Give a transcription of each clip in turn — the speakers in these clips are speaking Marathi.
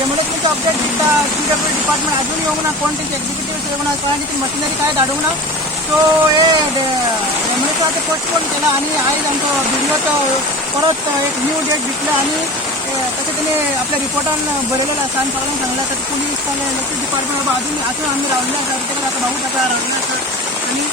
डेमोलेशनचं अपडेट दिता PWD डिपार्टमेंट अजून येऊन ना कोण त्यांचे एक्झिक्युटिव्ह येऊन ना कारण ती मशिनरी काय धाडूंक ना सो हे डेमोलेशनाचं पोस्टपोन केला आणि आयज आमचो व्हिडिओ परत एक न्यू डेट दिसला आणि तसं त्यांनी आपल्या रिपोर्टान बरयलेलं आसा आणि सगळ्यांक सांगला आसा पुलीस नाजाल्यार इलेक्ट्रीक डिपार्टमेंट अजून आसून आमी रावल्ले आसा कित्याक आतां भाऊ ताका रावल्ले आसा आनी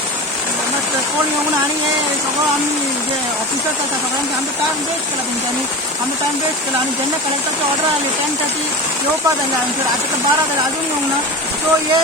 कोण येऊन आणि हे सगळं आम्ही जे ऑफिसर्स आसा सगळ्यांचे आमचो टायम वेस्ट केला तेंच्यांनी आमचो टायम वेस्ट केला आणि जेन्ना कलेक्टरची ऑर्डर आली 10:30 येवपा जालें हांगसर आतां 12 जालें अजून येवंक ना सो हे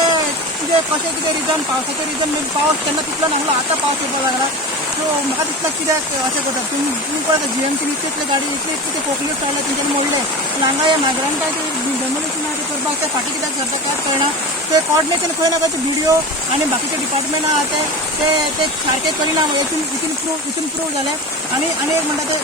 कितें कशें कितें रिजन पावसाचें रिजन म्हणजे पावस तेन्ना तितलो नासलो आतां पावस येवपाक लागला सो म्हाका दिसता कित्याक अशें करतात तुमी पळय GMCन इतले गाडी इतले ते फोकलिफ्ट काडले तेंच्यांनी मोडले पूण हांगा हे मायग्रंटाचे डेमोलेशन करपाक ते फाटीं कित्याक सरता कांयच कळना ते कॉर्डिनेशन खंय ना खंय व्हिडिओ आणि बाकीचे डिपार्टमेंट आहा ते सारके करिना हितून प्रूव जालें आणि एक म्हणटा ते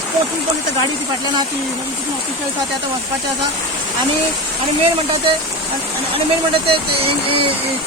स्पोर्ट्स पण इथं गाडी ती फाटल्यान आहा ती तितून ऑफिशियल्स आहा ते आतां वचपाचें आसा आणि मेन म्हणटा ते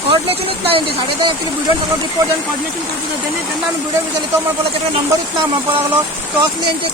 कॉर्डिनेशनूच ना तेंचे साडे 10 actually we don't about report आनी कॉर्डिनेशन करता जेन्ना आमी व्हिडिओ विचारले तो म्हणपाक लागलो तेका नंबरूच ना म्हणपाक लागलो तो असली हेंचे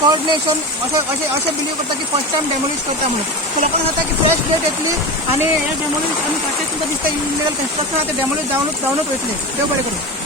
कॉर्डिनेशन अशें बिलीव करता की फर्स्ट टायम डेमोलिश करता म्हणून सो लोकांक सांगता की फ्रेश डेट येतली आणि हे डेमोलिश आमी फाटीं तुमकां दिसता इलिगल कन्स्ट्रक्शन आहा ते डेमोलिश जावनूच वयतले देव बरें करूं.